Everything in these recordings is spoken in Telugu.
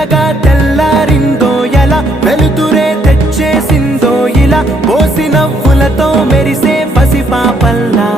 మెల్లగా తెల్లారిందో ఎలా వెలుతురే తెచ్చేసిందో ఇలా పోసి నవ్వులతో మెరిసే పసిపాపల్లా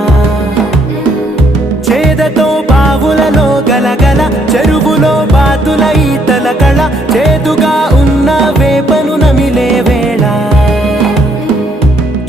చేదతో బావులలో గలగల చెరువులో బాతుల ఈతల కళ చేదుగా ఉన్న వేపను నమిలే వేళ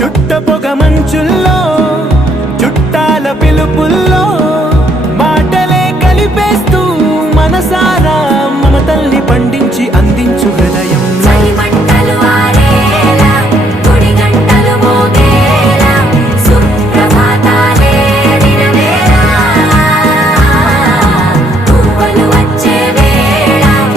చుట్ట పొగ మంచుల్లో చుట్టాల పిలుపుల్లో మాటలే కలిపేస్తూ మనసారా మమతల్ని పండించి అందించు హృదయం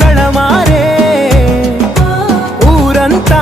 కళమారే ఊరంతా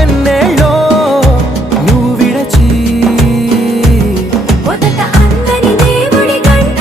ఎన్నేళ్ళో నువ్వు విడచి మొదట అందని దేవుడి గంట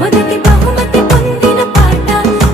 మొదటి బహుమతి పొందిన పాట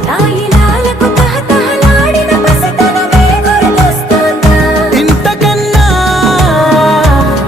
తాయిలాలకు తహతహలాడిన పసితనమే గుర్తొస్తుందా ఇంతకన్నా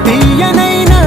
తీయనైనా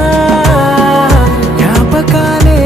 జ్ఞాపకాలే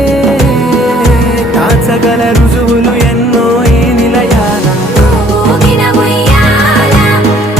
దాచగల రుజువులు ఎన్నో ఈ నిలయాల ఊగిన ఉయ్యాల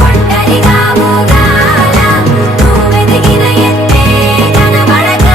ఒంటరిగా ఊగాల నువ్వెదిగిన ఎత్తే కనబడక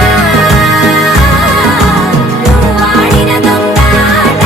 నువ్వాడిన దొంగాట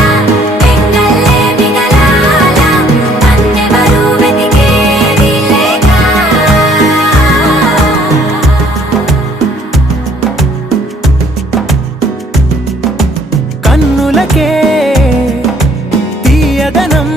పెంగల్లే మిగలాల నన్నెవరూ వెతికేది లేక కన్నులకే తీయదనం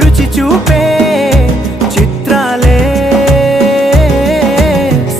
రుచి చూపే చిత్రాలే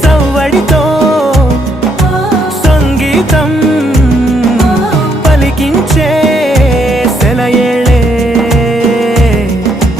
సవ్వడితో సంగీతం పలికించే సెలయేళే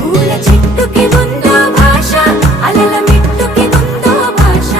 పూల చెట్టుకి ఉందో భాష అలల మిట్టుకి ఉందో భాష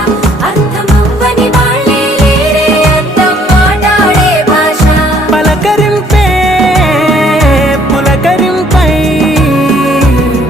అర్థమవ్వని వాళ్ళే లేరే అర్థం మాట్లాడే భాష పలకరింపే పులకరింపై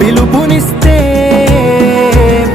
పిలుపునిస్తే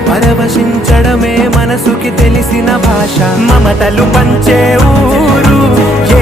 పరవశించడమే మనసుకి తెలిసిన భాష మమతలు పంచే ఊరు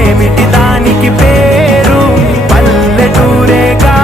ఏమిటి దానికి పేరు పల్లెటూరేగా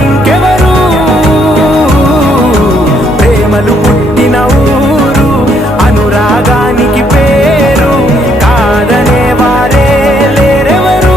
ఇంకెవరు ప్రేమలు పుట్టిన ఊరు అనురాగానికి పేరు కాదనే వారే లేరెవరు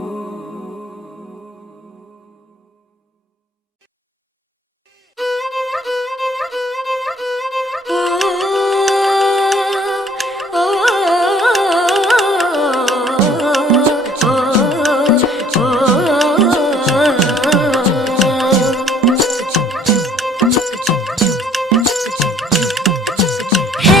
హే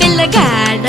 పిల్లగాడ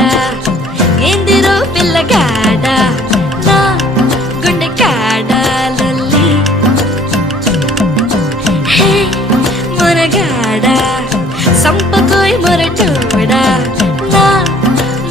ఎందిరో పిల్లగాడ నా గుండె కాడ లొల్లి హే మొరగాడ సంపకోయ్ మొరటోడా నా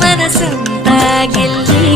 మనసంతా గిల్లి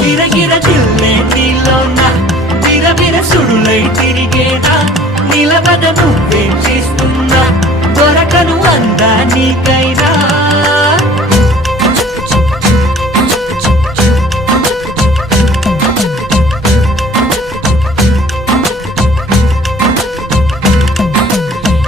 గిరగిర దిల్లే నీలోన బిరబిర సుడులై తిరిగేనా నిలబద నువ్వే చేస్తున్నా దొరకను అందా నీకైనా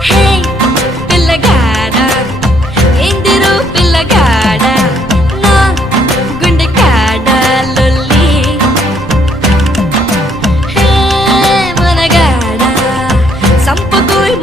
హే పిల్లగాడ ఎందిరో పిల్లగాడ నా గుండె కాడ లొల్లి హే మనగాడ సంపకోయ్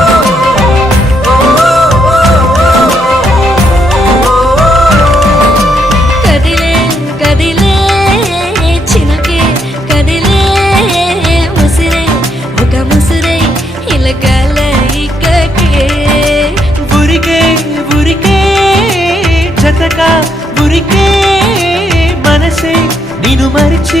నిన్ను మరిచి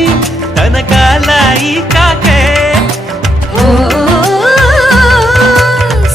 తన కాలాయి కాకే ఓ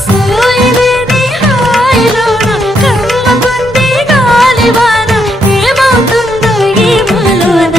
సోయలేని హాయిలోన కమ్మగుంది గాలివాన ఏమవుతుందో ఏమలోన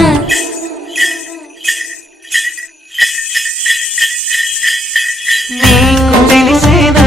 నీకు తెలిసేనా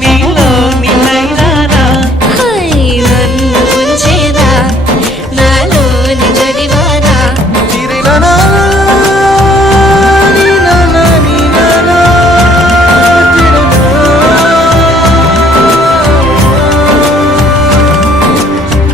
నీలో నిలైనానా హై నన్ను ఉంచేదా నాలోని జడివానా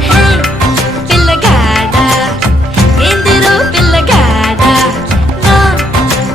హే పిల్లగాడా ఎందిరో పిల్లగాడా నా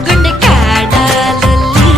గుండె కాడా లొల్లి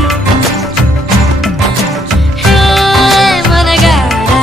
హే మనగాడా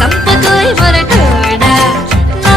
సంపకోయ్ మొరటోడా నా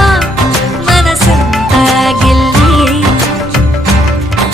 మనసంతా గిల్లి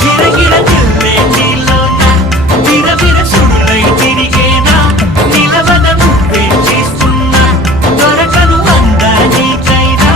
గిరగిర తిల్లే నీలోన విరవిర సుడులై తిరిగేనా నిలవద నువ్వే చేస్తున్నా దొరకను అందా నీకైనా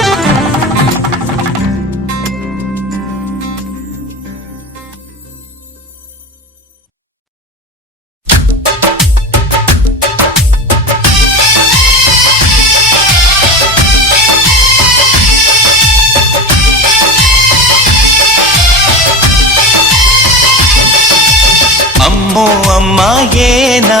అమ్మో అమ్మాయేనా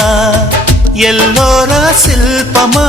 ఎల్లోరా శిల్పమా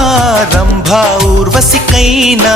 రంభా ఊర్వశికైనా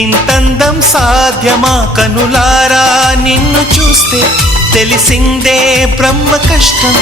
ఇంతందం సాధ్యమా కనులారా నిన్ను చూస్తే తెలిసిందే బ్రహ్మ కష్టం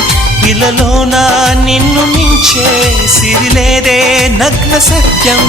ఇలలోనా నిన్ను మించే సిరిలేదే నగ్న సత్యం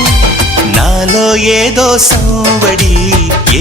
నాలో ఏదో సంవడి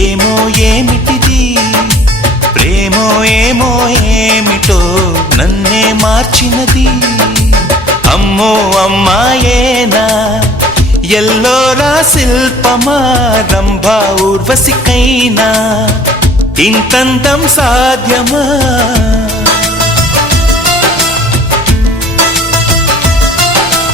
ఏమో ఏమిటిది ప్రేమో ఏమో ఏమిటో నన్నే మార్చినది అమ్మో అమ్మాయేనా ఎల్లోరా శిల్పమా రంభా ఊర్వశికైనా ఇంతంతం సాధ్యమా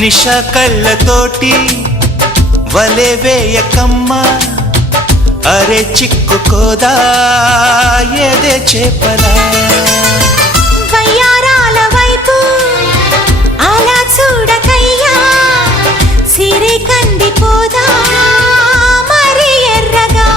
నిష కళ్ళతోటి వలె వేయకమ్మా అరే చిక్కుకోదా ఎదే చేపలా వయ్యారాల వైపు అలా చూడకయ్యా సిరి కందిపోదా మరి ఎర్రగా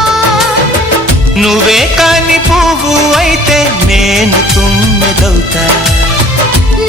నువ్వే కాని పువ్వు అయితే నేను తుమ్మెదవుతా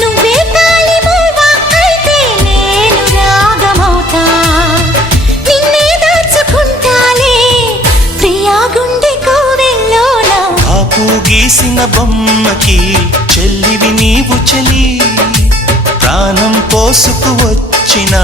నువ్వే కాలి మూవ అయితే నేను రాగమవుతా నిన్నే దాచుకుంటాలే ప్రియా గుండె కోవెల్లోన కాపు గీసిన బొమ్మకి చెల్లివి నీవు చెలి ప్రాణం పోసుకు వచ్చిన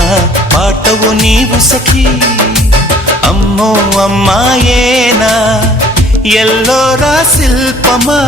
పాటవు నీవు సఖి అమ్మో అమ్మాయేనా ఎల్లోరా శిల్పమా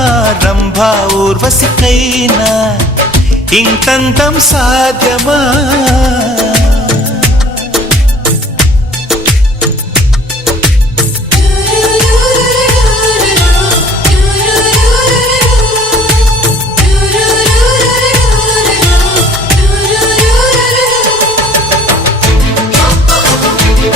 రంభా ఊర్వశికైనా ఇంతంతం సాధ్యమా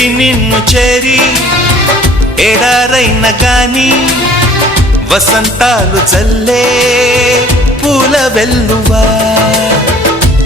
చెలి నిన్ను చేరి ఎడారైన గాని వసంతాలు చల్లే పూల వెల్లువా.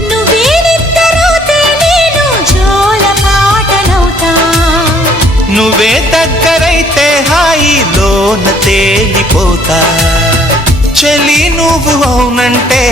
నువ్వే నిద్రపోతే నేను జోల పాటనవుతా, నువ్వే దగ్గరైతే హాయిలోన తేలిపోతా. చెలి నువ్వు అవునంటే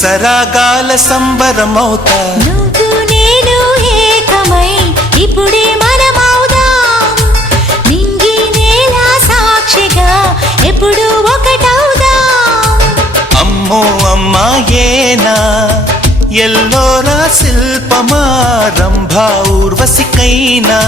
సరాగాల సంబరమవుతా. నువ్వు నేను ఏకమై ఇప్పుడే మనమవుదాం, నింగి నేల సాక్షిగా ఎప్పుడు ఒకటవుదాం. అమ్మో అమ్మాయేనా ఎల్లోరా శిల్పమా రంభా ఊర్వశికైనా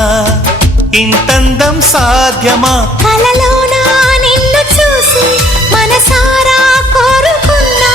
ఇంతందం సాధ్యమా. కలలోనా నిన్ను చూసి మనసారా కోరుకున్నా,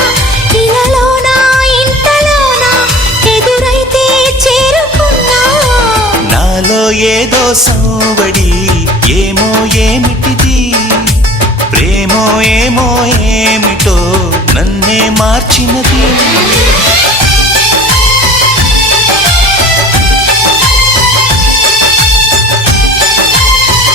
ఇలలోనా ఇంతలోనా ఎదురైతే చేరుకున్నా. నాలో ఏదో సౌవడి ఏమో ఏమిటిది, ప్రేమో ఏమో ఏమిటో నన్నే మార్చినది.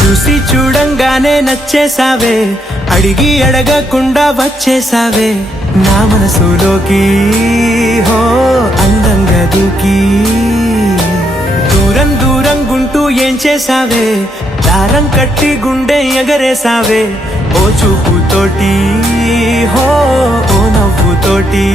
చూసి చూడంగానే నచ్చేసావే, అడిగి అడగకుండా వచ్చేసావే నా మనసులోకి. హో అందంగా దూకి దూరం దూరం గుంటూ ఏం చేసావే, దారం కట్టి గుండె ఎగరేసావే ఓ చూపుతోటి. హో ఓ నవ్వుతోటి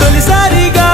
తొలిసారిగా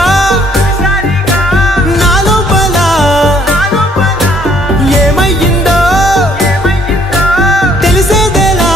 నా లోపల ఏమయ్యిందో తెలిసేదేలా.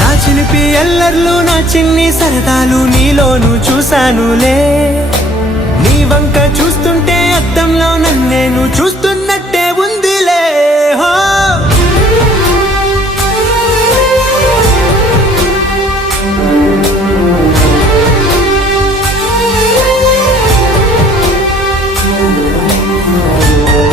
నా చిలిపి ఎల్లర్లు నా చిన్ని సరదాలు నీలోను చూశానులే. నీ వంక చూస్తుంటే అద్దంలో నన్నేను చూస్తున్నట్టే ఉందిలే. హో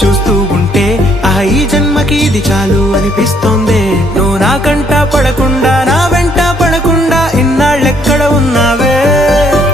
చూస్తూ ఉంటే ఈ జన్మకి ఇది చాలు అనిపిస్తోంది. నువ్వు నా కంట పడకుండా నా వెంట పడకుండా ఇన్నాళ్ళెక్కడ ఉన్నావే.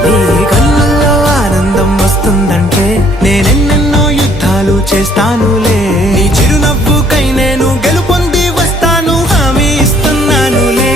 నీ కళ్ళల్లో ఆనందం వస్తుందంటే నేనెన్నెన్నో యుద్ధాలు చేస్తానులే. నీ చిరునవ్వుకై నేను గెలుపొంది వస్తాను హామీ ఇస్తున్నానులే.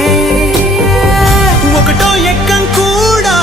ఒకటో ఎక్కం కూడా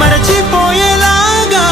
మరచిపోయేలాగా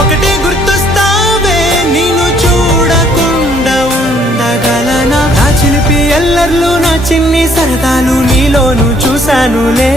ఒకటే గుర్తొస్తావే, నిన్ను చూడకుండా ఉండగలనా. నా చిలిపి ఎల్లర్లు నా చిన్ని సరదాలు నీలోను చూశానులే.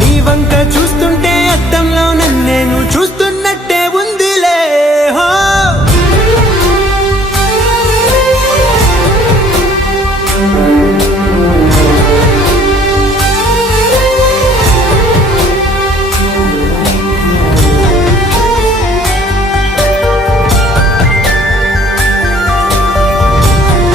నీ వంక చూస్తుంటే అద్దంలో నన్నేను చూస్తున్నట్టే ఉందిలే. హో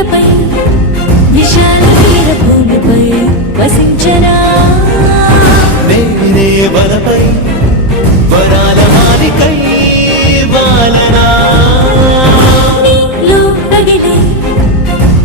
పొదపై విశాల తీర భూమిపై వసించరా వేరే వలపై వరాల మాలికై వాలనా నీలో రగిలే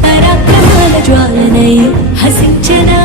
పరాక్రమాల జ్వాలనై హసించనా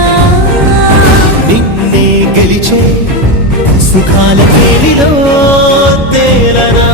నిన్నే గెలిచే సుఖాల కేలిలో తేలనా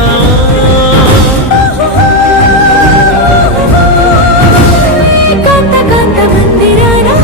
కాంత కాంత మందిరానా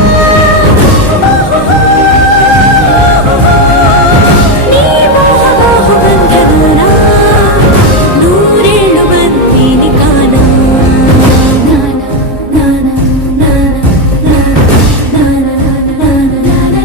నీ మోహ మోహ బంధనానా నూరేళ్ళు బందీని కానా నానా నానా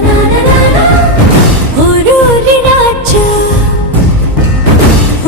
నానా ఓరోరి రాజా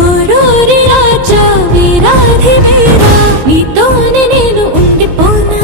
ఓరోరి రాజా వీరాధి వీరా నీతోనే నేను ఉండిపోనా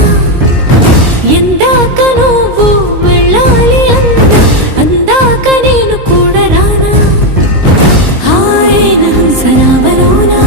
ఎందాక నువ్వు వెళ్ళాలి అందాక నేను కూడా రానా హాయన హంసనామలోనా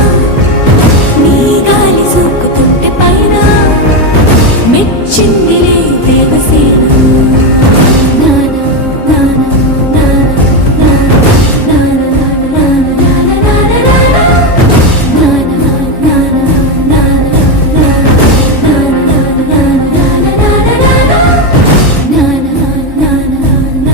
నీ గాలి సోకుతుంటే పైన మెచ్చిందిలే దేవసేన నానా నానా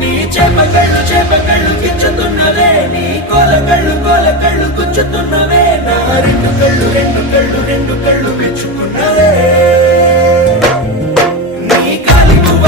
నీ చేపకళ్ళు గిచ్చుతున్నవే నీ కోలకళ్ళు గుచ్చుతున్నవే నా రెండు కళ్ళు మెచ్చుకున్నవే నీ కాలి పువ్వ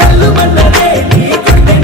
కళ్ళు మన్నదే నీ గుండె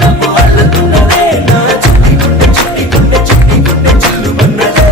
నవ్వు అల్లుతున్నదే నా చిట్టి గుండె చిల్లు మన్నదే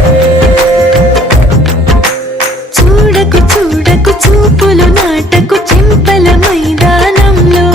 చూడకు చూడకు చూపులు నాటకు చెంపల మైదానంలో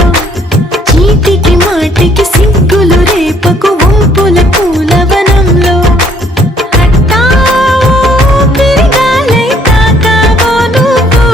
చీటికి మాటికి సిగ్గులు రేపకు వంపుల పూలవనంలో తిరిగాలై తాకావో నువ్వు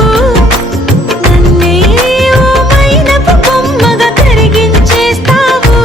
నన్నే ఓ మైనపు బొమ్మగా కరిగించేస్తావు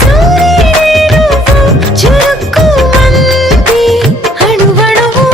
సూర్యుడే నువ్వు చురుక్కుమంది అణువణువు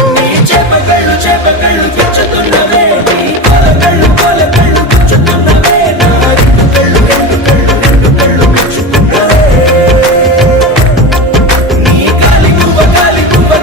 చేపకళ్ళు గిచ్చుతున్నవే నీ కోలకళ్ళు గుచ్చుతున్నవే నా రెండు కళ్ళు మెచ్చుకున్నవే నీ కాలి పువ్వ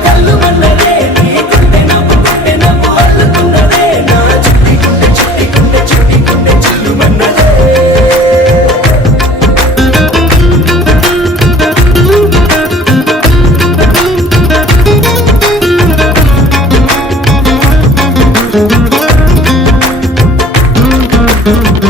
కళ్ళు మన్నదే నీ గుండె నవ్వు అల్లుతున్నదే నా చిట్టి గుండె చిల్లు మన్నదే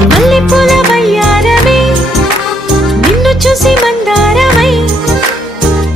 మల్లెపూల వయ్యారమే నిన్ను చూసి మందారమై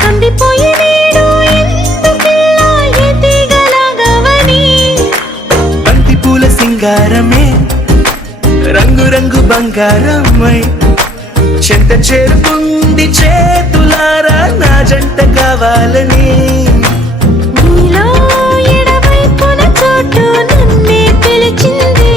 కందిపోయి నేడు ఎందుకిలా ఎదిగలాగవని బంతి పూల సింగారమే రంగు బంగారమై చెంత చేరుకుంది చేతులారా నా జంట కావాలని నీలో ఎడవైపున చోటు నన్నే పిలిచింది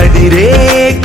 అదిరే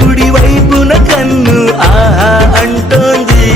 కుడి వైపున కన్ను ఆహా అంటోంది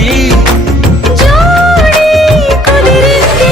జోడి కుదిరింది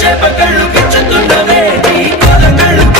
చేపకళ్ళు గిచ్చుతున్నవే నీ కోలకళ్ళు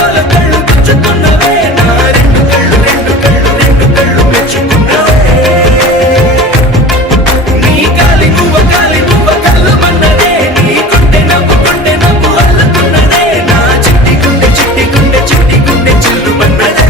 గుచ్చుతున్నవే నా రెండు కళ్ళు మెచ్చుకున్నవే నీ కాలి పువ్వ కళ్ళు మన్నదే నీ గుండె నవ్వు అల్లుతున్నదే నా చిట్టి గుండె చిల్లు మన్నదే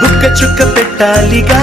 బుక్క చుక్క పెట్టాలిగా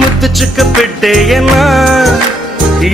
ముద్దు చుక్క పెట్టేయనా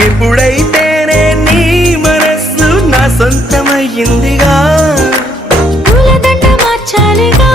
ఎప్పుడైతేనే నీ మనస్సు నా సొంతమయ్యిందిగా పూలదండ మార్చాలిగా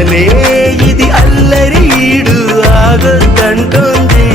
అసలే ఇది అల్లరి ఈడు ఆగొద్దంటోంది.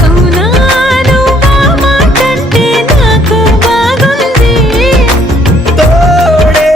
అవునా నువ్వా మాటంటే నాకు బాగుంది. తోడే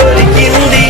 దొరికింది.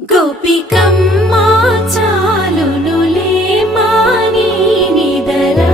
గోపికమ్మ చాలునులే మాని నిదరా,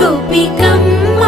గోపికమ్మ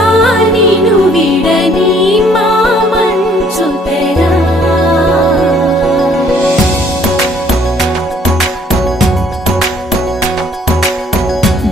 నిను విడని మా మంచు తెరా.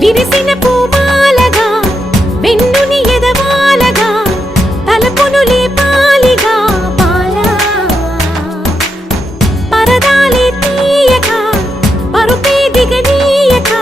విరిసిన పూమాలగా వెన్నుని ఎదవాలగా తలపును లేపాలిగా బాలా, పరదాలే తీయక పరుపే దిగనీయక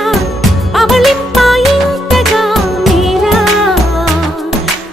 అవలింపాయింతగా మేరా.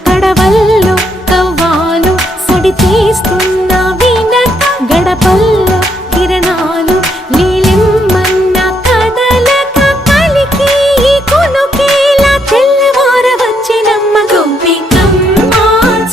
కడవల్లో కవ్వాలు సడి తీస్తున్న వినక గడపల్లో కిరణాలు నీలిమ్మన్న కదలక కలికి ఈ కొనుకేలా తెల్లవార వచ్చినమ్మ. గోపికమ్మ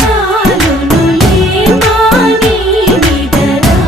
చాలునులే మాని నిదరా,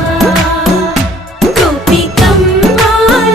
గోపికమ్మ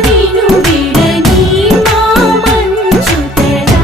నిను విడని మా మంచు తెరా.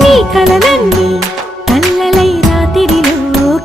నీ కలలన్నీ కల్లలై రాత్రిలో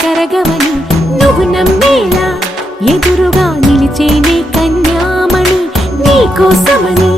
కరగవని నువ్వు నమ్మేలా ఎదురుగా నిలిచేనే కన్యామణి. నీ కోసమని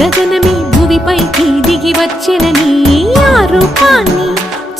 గగనమే భువిపైకి దిగి వచ్చినని ఆ రూపాన్ని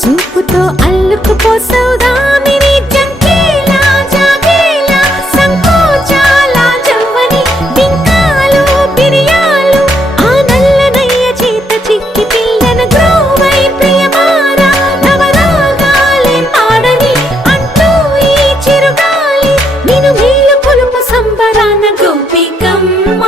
చూపుతో అల్లుకుపోసౌదామిని. జంకేలా జాగేలా సంకోచాల జవ్వని బింకాలు బిరియాలు ఆ నల్లనయ్య చేత చిక్కి పిల్లన గ్రోవై ప్రియమారా నవరాగాలే పాడని అంటూ ఈ చిరుగాలి నిను మేలు కొలుపు సంబరాన. గోపికమ్మ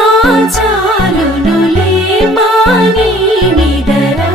చాలునులే మాని నిదరా,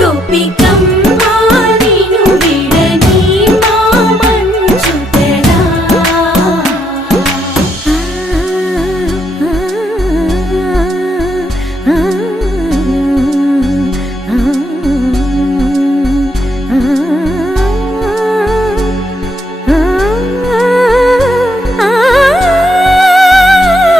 గోపికమ్మ నిను విడని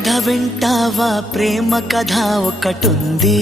కథ వింటావా ప్రేమ కథ ఒకటుంది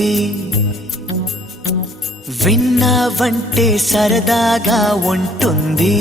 విన్నావంటే సరదాగా ఉంటుంది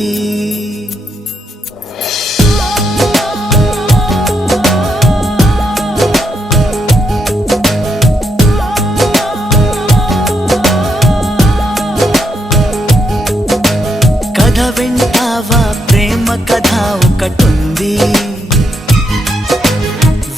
కథ వింటావా ప్రేమ కథ ఒకటుంది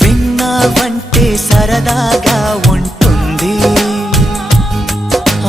విన్నావంటే సరదాగా ఉంటుంది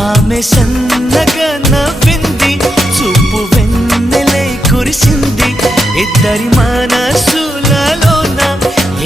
ఆమె సన్నగా నవ్వింది చూపు వెన్నెలై కురిసింది ఇద్దరి మనసులలోన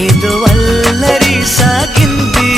ఏదో అల్లరి సాగింది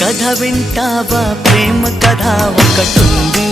కథ వింటావా ప్రేమ కథ ఒకటుంది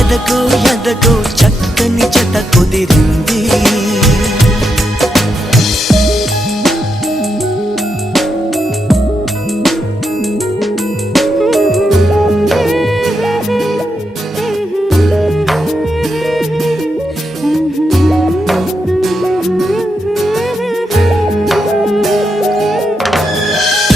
ఎదకు ఎదకు చక్కని జత కుదిరింది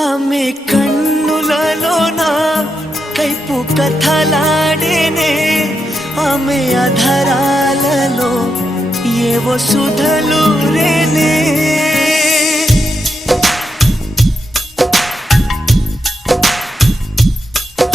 ఆమె కన్నులలోన కైపు కథలాడేనే ఆమె అధరాలలో ఏవో సుధలు రేనే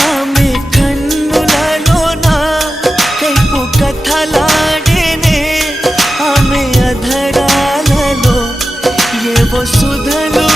ఆమె కన్నులలోన కైపు కథలాడేనే ఆమె అధరాలలో ఏవో సుధలు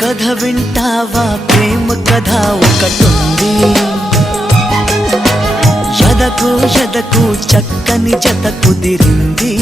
కథ వింటావా ప్రేమ కథ ఒకటుంది ఎదకు ఎదకు చక్కని జత కుదిరింది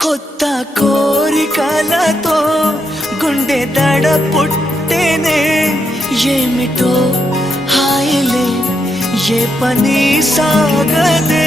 కొత్త కోరికలతో గుండె దడ పుట్టేనే ఏమిటో హాయిలే ఏ పని సాగదే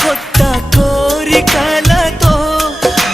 కొత్త కోరికలతో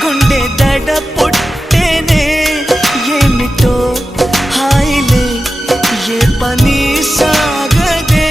గుండె దడ పుట్టేనే ఏమిటో హాయిలే ఏ పని సాగదే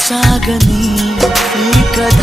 సాగని ఈ కథ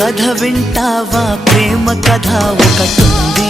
కథ వింటావా ప్రేమ కథ ఒకటుంది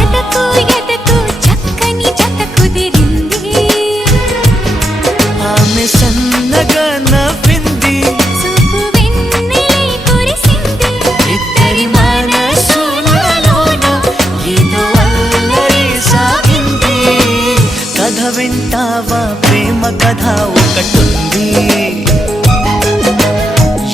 ఎదకు ఎదకు చక్కని జత కుదిరింది ఆమె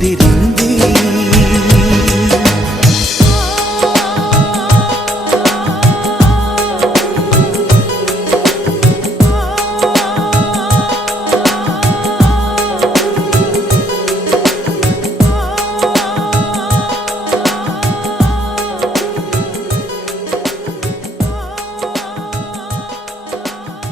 కుదిరింది.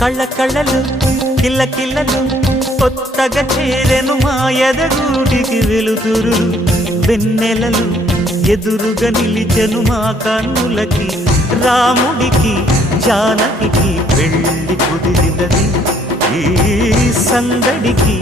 కళ్ళ కళ్ళలు కిల్ల కిల్లలు కొత్తగా చేరెను మా ఎదగూటికి వెలుతురు వెన్నెలలు ఎదురుగా నిలిచెను మా కన్నులకి రాముడికి జానకి పెళ్లి కుదిరినది ఈ సందడికి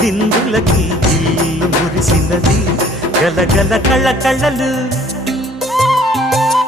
బిందులకి ఇల్లు మురిసినది గలగల కళ్ళ కళ్ళలు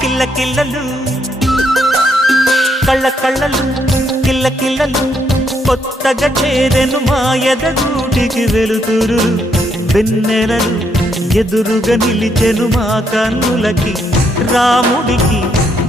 కిల్ల కిల్లలు కళ్ళ కళ్ళలు కిల్ల కిల్లలు కొత్తగా చేరెను మా ఎదగూటికి వెలుతురు వెన్నెలలు ఎదురుగా నిలిచెను మా కన్నులకి రాముడికి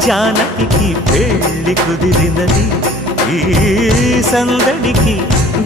జానకి పెళ్లి కుదిరినది ఈ సందడికి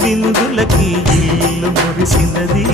విందులకి ఇల్లు మురిసినది.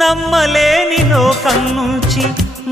నమ్మలేని లోకం నుంచి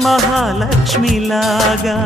మహాలక్ష్మిలాగా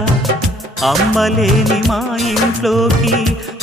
అమ్మలేని మా ఇంట్లోకి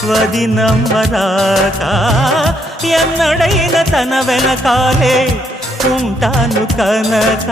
వదినమ్మరాక ఎన్నడైన తన వెనకాలే ఉంటాను కనక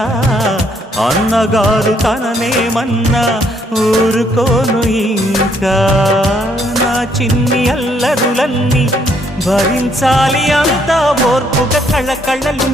అన్నగారు తననేమన్నా ఊరుకోను ఇంకా నా చిన్ని అల్లరులన్నీ భరించాలి అంతా ఓర్పుగా కళ్ళకళ్ళలు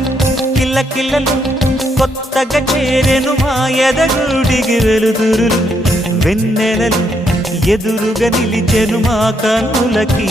కిల్ల కిల్లలు కొత్తగా చేరెను మా ఎదగూడికి వెలుతురులు వెన్నెలలు ఎదురుగా నిలిచెను మా కన్నులకి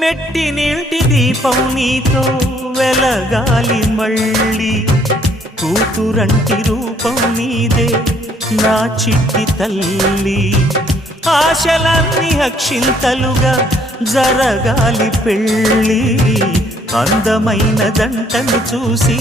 మెట్టి నీటి దీపం నీతో వెలగాలి మళ్ళీ కూతురంటి రూపం నీదే నా చిట్టి తల్లి ఆశలన్నీ అక్షింతలుగా జరగాలి పెళ్ళి అందమైన దంటను చూసి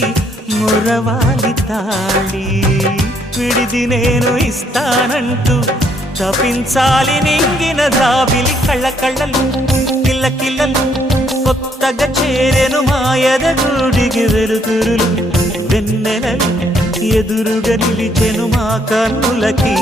మురవాలి తాళి విడిది నేను ఇస్తానంటూ తపించాలి నింగిన జాబిలి కళ్ళ కళ్ళలు కిల్ల కిల్లలు కొత్తగా చేరెను మాయద గుడికి వెలుతురులు వెన్నెలలు ఎదురుగా నిలిచెను మా కన్నులకి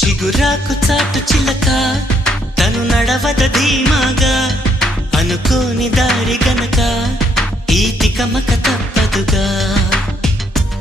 చిగురాకు చాటు చిలక తను నడవద ధీమాగా అనుకోని దారి గనక ఈ తికమక తప్పదుగా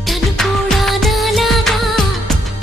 తను కూడా నాలాగా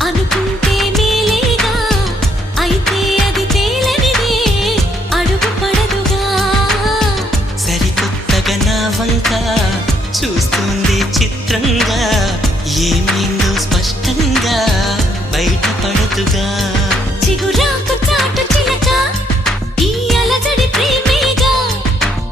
అనుకుంటే మేలేగా అయితే అది తేలనిదే అడుగు పడదుగా సరికొత్తగా నా వంక చూస్తుంది చిత్రంగా ఏమైందో స్పష్టంగా బయటపడదుగా చిగురాకు చాటు చిలక ఈ అలజడి ప్రేమేగా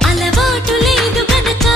అలవాటు లేదు గనక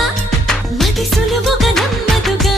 మది సులువుగా నమ్మదుగా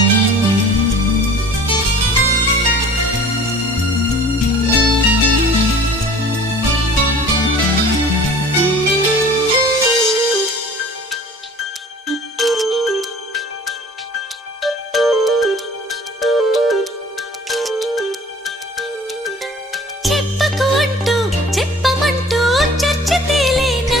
చెప్పకు అంటూ చెప్పమంటూ చర్చ తేలేనా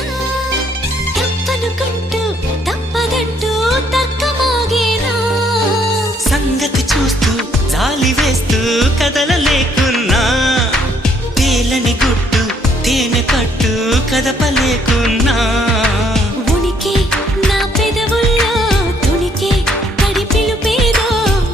తప్పనుకుంటూ తప్పదంటూ తక్కమాగేనా సంగతి చూస్తూ జాలి వేస్తూ కదలలేకున్నా తేలని గుట్టు తేనె పట్టు కదపలేకున్నా ఉనికి నా పెదవుల్లో తుణికే తడి పిలుపేదో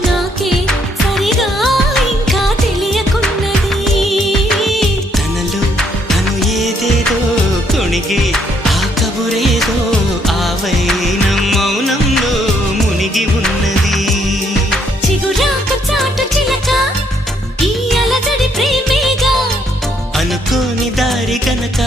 నాకే సరిగా ఇంకా తెలియకున్నది తనలు తను ఏదేదో కొణిగి ఆ కబురేదో ఆవైన మౌనంలో మునిగి ఉన్నది చిగురాకు చాటు చిలక ఈ అలజడి ప్రేమేగా అనుకోని దారి గనక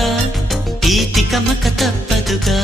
ఈ తికమక తప్పదుగా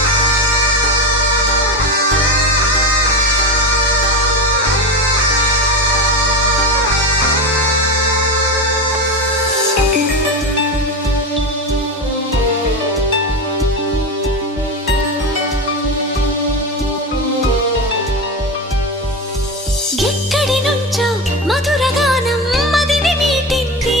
ఎక్కడి నుంచో మధురగానం మదిని మీటింది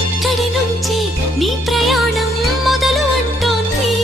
ఇక్కడి నుంచి నీ ప్రయాణం మొదలు అంటోంది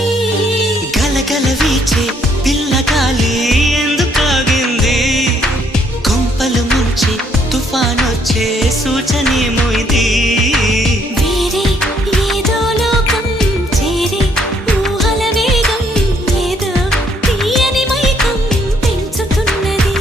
గలగల వీచే పిల్లగాలి ఎందుకాగింది కొంపలు ముంచి తుఫానొచ్చే సూచనేమో ఇది వేరే ఏదో లోకం చేరి ఊహల వేగం ఏదో తీయని మైకం పెంచుతున్నది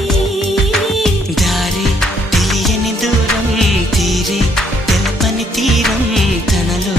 దారి తెలియని దూరం తీరి తెలపని తీరం తనలో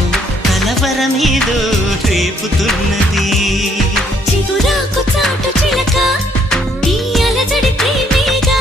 కలవరమేదో రేపుతున్నది చిగురాకు చాటు చిలక ఈ అలజడి ప్రేమేగా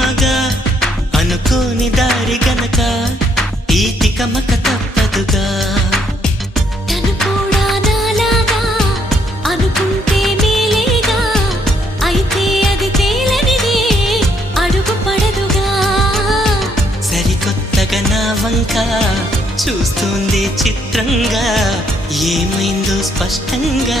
ఏమైందో స్పష్టంగా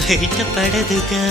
బయటపడదుగా.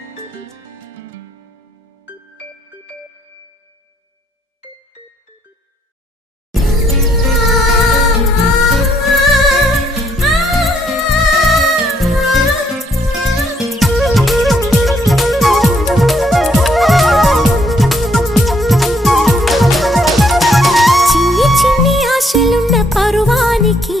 చిన్ని చిన్ని ఆశలున్న పరువానికి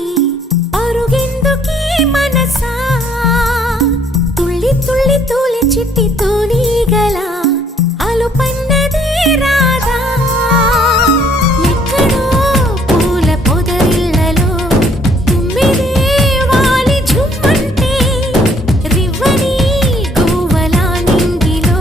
పరుగెందుకీ మనసా తుళ్ళి తుళ్ళి తూలి చిట్టి తూనీగల అలుపన్నదే రాదా ఎక్కడో పూల పొదరిళ్ళలో తుమ్మిదే వాలి ఝుమ్మంటే రివ్వని గువ్వలా నింగిలో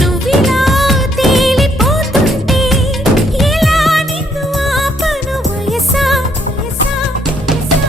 నువ్విలా తేలిపోతుంటే ఎలా నిన్ను ఆపను వయసా వయసా వయసా.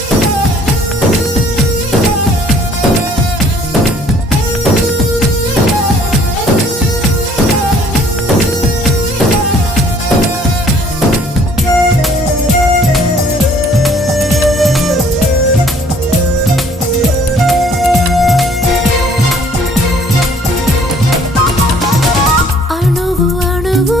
అణువు అణువు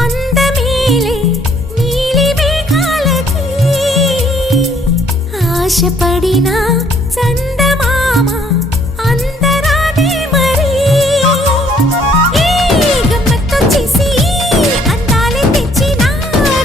అందమేలే నీలి మేఘాలకి ఆశపడిన చందమామ అందరాదే మరి ఈ గమ్మత్తు చేసి అందాలే తెచ్చి నా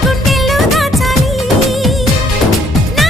గుండెల్లో దాచాలి నా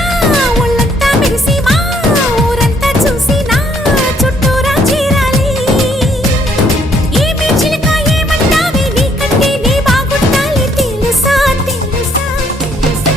ఒళ్ళంతా మెరిసి మా ఊరంతా చూసి నా చుట్టూరా చేరాలి ఏమి చిలక ఏమన్నావే నీకంటే నీ బాగుండాలి తెలుసా తెలుసా తెలుసా.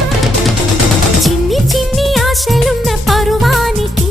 చిన్ని చిన్ని ఆశలున్న పరువానికి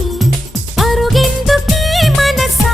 పరుగెందుకీ మనసా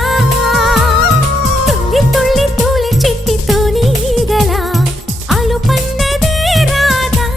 తుళ్ళి తుళ్ళి తూలి చిట్టి తూనీగల అలుపన్నదే రాదా.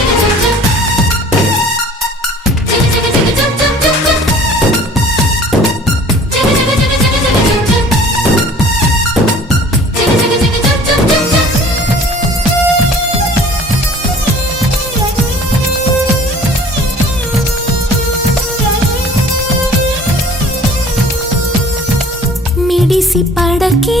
మిడిసి పడకే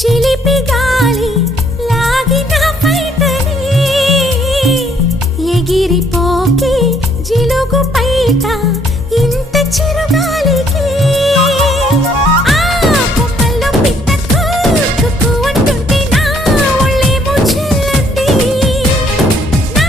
చిలిపి గాలి లాగిన పైటని ఎగిరిపోకే జిలుగు పైట ఇంత చిరుగాలికి ఆ కొమ్మల్లో పిట్ట కుక్కు అంటుంటే నా ఒళ్ళేమో చెల్లంది నా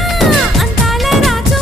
అందాల రాజు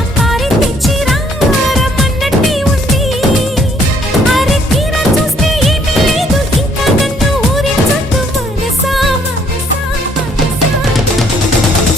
అంబారి తెచ్చి రమ్మన్నట్టే ఉంది అరే తీరా చూస్తే ఏమీ లేదు ఇంకా నన్ను ఊరించొద్దు మనసా మనసా మనసా.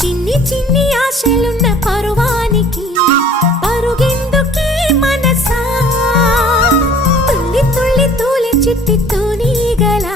చిన్ని చిన్ని ఆశలున్న పరువానికి పరుగెందుకీ మనసా తుళ్ళి తుళ్ళి తూలి చిట్టి తూనీగల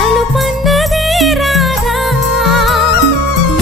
అలుపన్నదే రాదా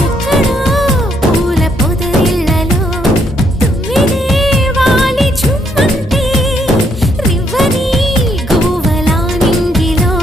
ఎక్కడో పూల పొదరిళ్ళలో తుమ్మిదే వాలి ఝుమ్మంటే రివ్వని గువ్వలా నింగిలో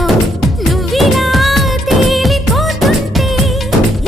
నువ్విలా తేలిపోతుంటే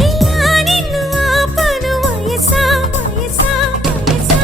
ఎలా నిన్ను ఆపను వయసా వయసా వయసా.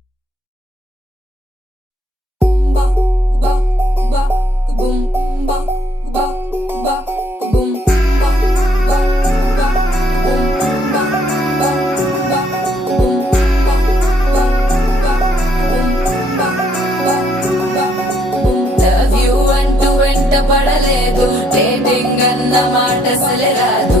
లవ్ యూ అంటూ వెంట పడలేదు డేటింగ్ అన్న మాట అసలే రాదు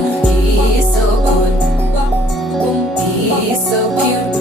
సో గుడ్ సో క్యూట్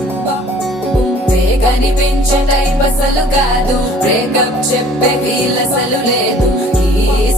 వేగనిపించే టైప్ అసలు కాదు బ్రేకప్ చెప్పే వీల్ అసలు లేదు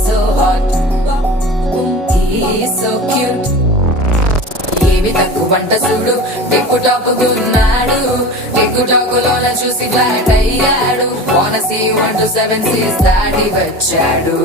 సో హాట్ సో క్యూట్ ఏమి తక్కువంట చూడు టిక్కు టాపుకున్నాడు టిక్కు టాకులోన చూసి ఫ్లాట్ అయ్యాడు వానసీ 1 to 7 seas దాటి వచ్చాడు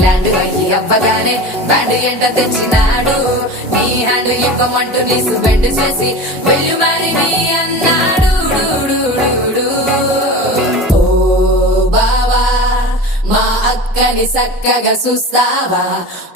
ల్యాండ్ అయ్యి అవ్వగానే బ్యాండ్ ఎంట తెచ్చినాడు నీ హ్యాండ్ ఇవ్వమంటూ నీసు బెండ్ చేసి వెళ్ళు మరి నీ అన్నాడు ఓ బావా మా అక్కని చక్కగా చూస్తావా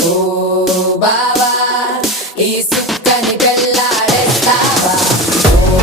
ఓ బావా ఈ సుక్కని పెళ్ళాడేస్తావా ఓ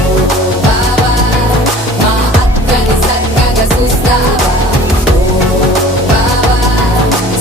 బావా మా అక్కని చక్కగా చూస్తావా ఓ బావా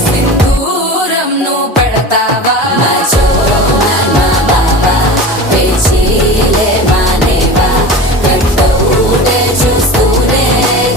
సింధూరం నువ్వు పెడతావా మా బావా పేచీలే మానేవా కట్టౌటే చూస్తూనే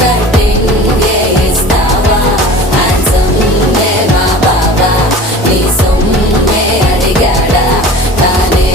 కట్టింగే ఇస్తావా హ్యాండ్సమ్మే మా బావా నీ సొమ్మే అడిగాడా తానే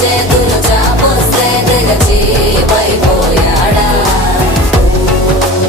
చేతులు చాపొస్తే తెగచి పైపోయాడా ఓ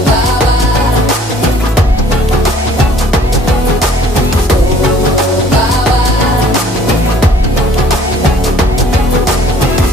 బావా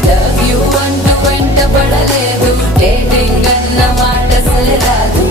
లవ్ యూ అంటూ వెంట పడలేదు డేటింగ్ అన్న మాట అసలు రాదు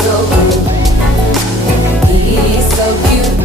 సో క్యూట్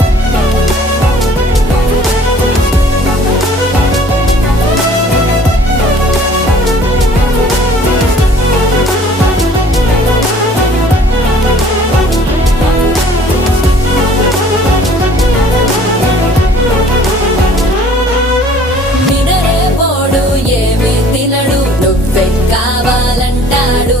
నినరేపోడు ఏమి తినడు నువ్వే కావాలంటాడు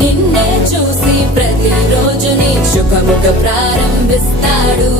నిన్నే చూసి ప్రతిరోజు నీ శుభముఖ ప్రారంభిస్తాడు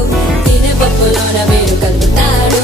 తినే పప్పులోన వేరు కలుపుతాడు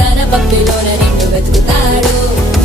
తన పప్పిలోన నిన్ను వెతుకుతాడు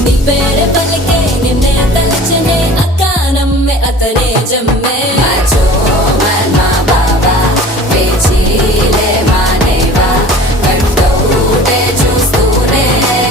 నీ పేరే పలికే నిన్నే తలచనే అక్క నమ్మే అతనే జమ్మే మా బాబా పేచీలే మానేవా కట్టౌటే చూస్తూనే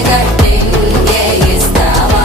కట్టింగే ఇస్తావా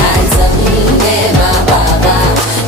హ్యాండ్సమ్మే మా బాబా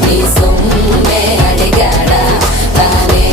నీ సొమ్మే అడిగాడా తానే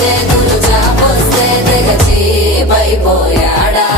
చేతులు చాపొస్తే తెగచి పైపోయాడా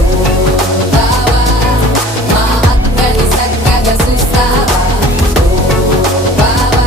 ఓ బావా మా అక్కని చక్కగా చూస్తావా ఓ బావా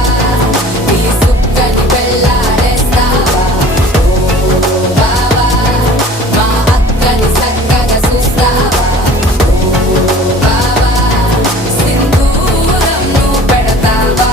ఈ సుక్కని పెళ్ళాడేస్తావా ఓ బావా మా అక్కని చక్కగా చూస్తావా ఓ బావా సింధూరం నువ్వు పెడతావా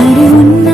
అరి ఉన్న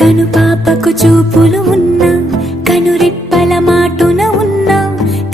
కను పాపకు చూపులు ఉన్న కను రెప్పల మాటున ఉన్న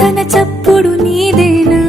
తన చప్పుడు నీదేనా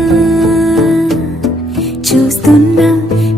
చూస్తున్నా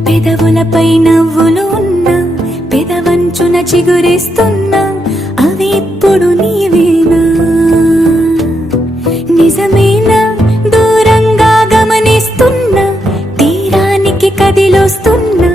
పెదవులపై నవ్వులు ఉన్న పెదవంచున చిగురిస్తున్నా అవి ఇప్పుడు నీవేనా నిజమేనా దూరంగా గమనిస్తున్నా తీరానికి కదిలొస్తున్నా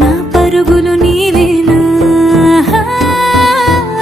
నా పరుగులు నీవేనా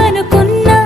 అనుకున్నా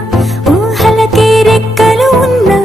ఊహలకే రెక్కలు ఉన్నా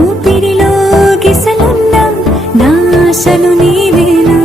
ఊపిరిలో గిసలున్నా నా ఆశలు నీవేనా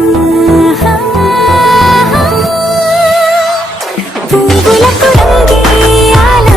పువ్వులకు రంగేయాల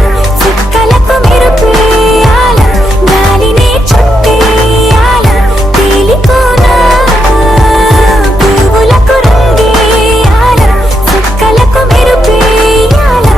చుక్కలకు మెరుపేయాల గాలినే చుట్టేయాల తేలిపోనా పువ్వులకు రంగేయాల చుక్కలకు మెరుపేయాల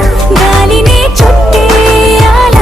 గాలినే చుట్టేయాల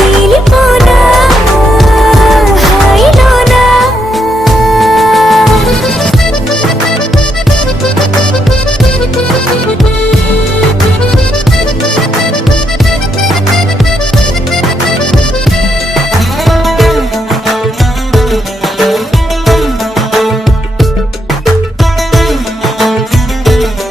తేలిపోనా హాయిలోనా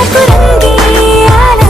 రంగులకు రంగేయాల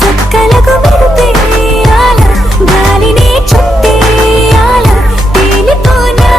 సుక్కలకు మెరుపేయాల గాలినే చుట్టేయాల తేలిపోనా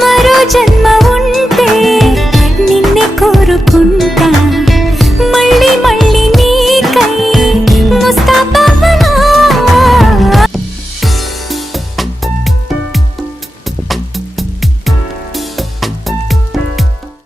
మరో జన్మ ఉంటే నిన్నే కోరుకుంటా మళ్ళీ